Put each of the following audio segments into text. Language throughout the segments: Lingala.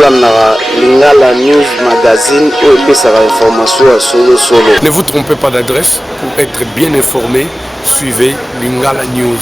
bolandaka Lingala News Magazine ou epesaka information à solo. Ne vous trompez pas d'adresse pour être bien informé. Suivez Lingala News.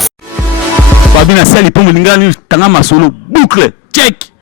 Babina Sali pour Lingala News, Tangama Solo, boucle, check.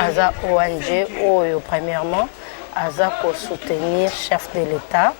Aza ONG Oyo premièrement Aza pour soutenir chef de l'État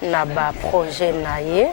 na ba projet naie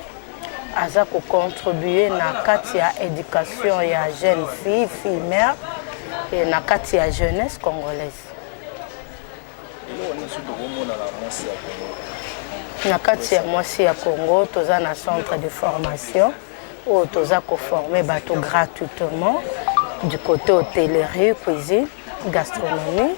Aza pour contribuer na kati ya éducation ya jeune fille mère et na kati ya jeunesse congolaise. Na kati ya mwasi ya Congo toza na centre de formation où toza ko former bato gratuitement du côté hôtellerie, cuisine, gastronomie.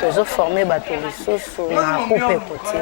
Tozo formé bato lisusu na coupe côté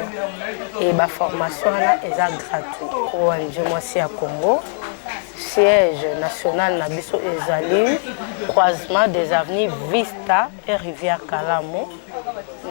et ba formation là est gratuit. ONG mwasi ya Congo siège national na biso ezali croisement des avenues Vista et Rivière Kalamo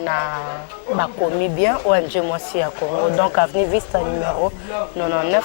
na bakomi bien ONG mwasi ya Congo donc avenue Vista numéro 99/99.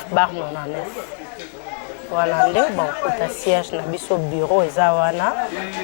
Voilà, bon, pour siège na biso bureau ezawana,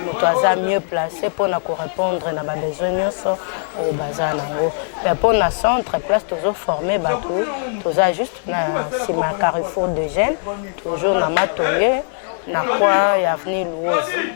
nous aza mieux placé pour na répondre na ba besoin so au bazar nango. Mais pour na centre place toujours formé bateau, toza juste na sima Carrefour de Gênes, toujours na Matonge, na quoi ya avenue Louise.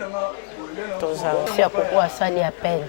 Toza si akoko asali appel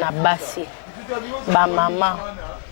na basi. Ba maman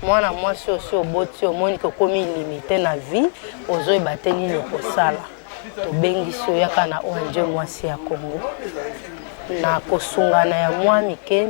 mwana mwasi aussi oboti omoni ko komi limité na vie, ozo ebateli le kosala. Tobengiso yaka na ONG mwasi ya Congo na kosungana ya mwa mike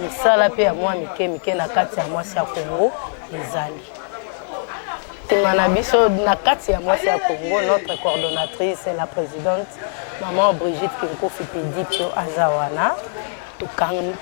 misala pe ya mwa mike na kati ya mwasi ya Congo ezali timana biso na kati ya mwasi ya Congo. Notre coordonnatrice est la présidente maman Brigitte Kinkofi Pedipio Azawana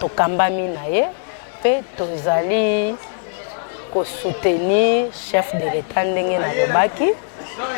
tokambami na ye pe tozali ko soutenir chef de l'État ndenge na lobaki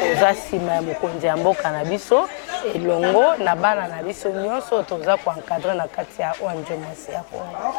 toza sima ya mokonzi ya mboka na biso elongo na bana na biso nyonso toza ko encadrer na kati ya ONG mwasi ya Congo.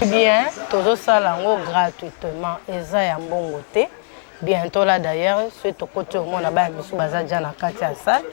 Bien tozosala ngo gratuitement eza ya mbongo te. Bientôt là d'ailleurs ce tokote au mona ba biso baza déjà na kati ya salle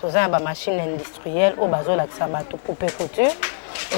toza ba machine industrielle o bazolakisa bato coupe couture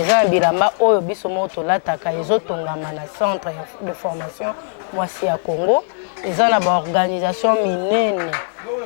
eza bilamba oyo biso mo tolataka ezotongama na centre de formation mwasi ya Congo. Eza na ba organisation minene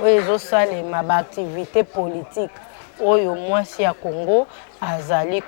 oyo ezosalema ba activité politique oyo mwasi ya Congo azali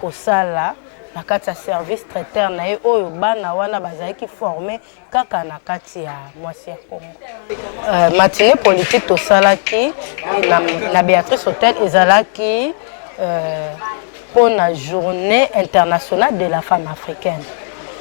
kosala na kati ya service traiteur na ye oyo bana wana bazalaki formé kaka na kati ya mwasi ya Congo. Matinée politique tosalaki na Béatrice Hotel ezalaki pour la journée internationale de la femme africaine.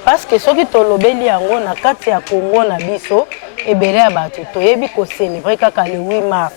Parce que ceux qui tolobeli yango na kati ya Congo na biso ebele ya bato toyebi ko célébrer kaka le 8 mars.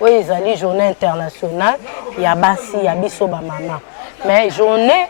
Oui, ezali journée internationale ya basi ya biso ba mama. Mais journée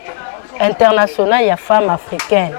internationale ya femme africaine.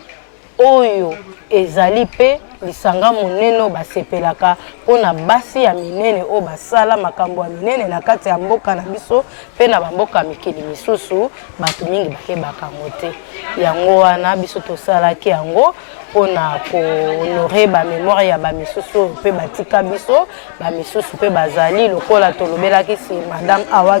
Oyo ezali pe lisanga monene basepelaka pona basi ya minene o basala makambo ya minene na kati ya mboka na biso pe na bamboka mikili misusu bato mingi bakebaka ngote yango wana biso tosalaki yango pona ko honorer ba mémoire ya ba misusu pe batika biso ba misusu pe bazali lokola tolobelaki si madame Awa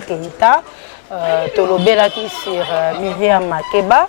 Keita tolobelaki sur Myriam Makeba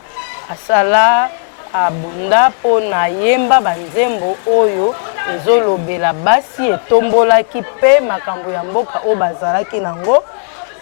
asala abunda po na yemba banzembo oyo ezolobela basi etombolaki pe makambo ya mboka o bazalaki nango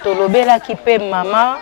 tolobelaki pe maman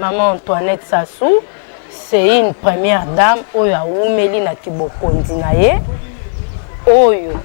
Antoinette Sassou. C'est une première dame oyo awumeli na kibokonzi na ye oyo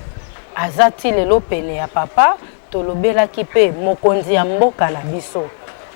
azati lelo pene ya papa tolobelaki pe mokonzi ya mboka na biso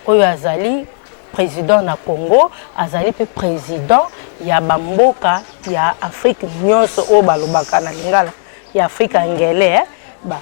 oyo azali président na Congo azali pe président ya bamboka ya Afrique nyonso o balobaka na lingala ya Afrique ngele ba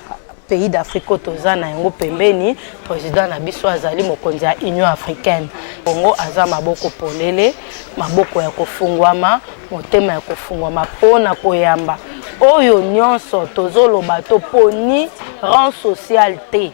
pays d'Afrique toza na yango pembeni président na biso azali mokonzi ya Union africaine. Congo aza maboko polele maboko ya kofungwama motema ya kofungwama pona koyamba oyo nyonso tozoloba toponi rang social te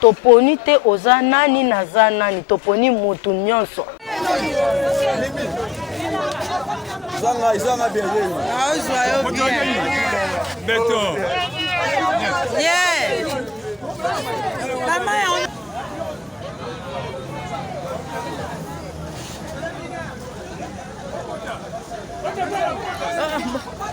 toponi te oza nani naza nani toponi mutu nyonso Beto. Yeah. Maman,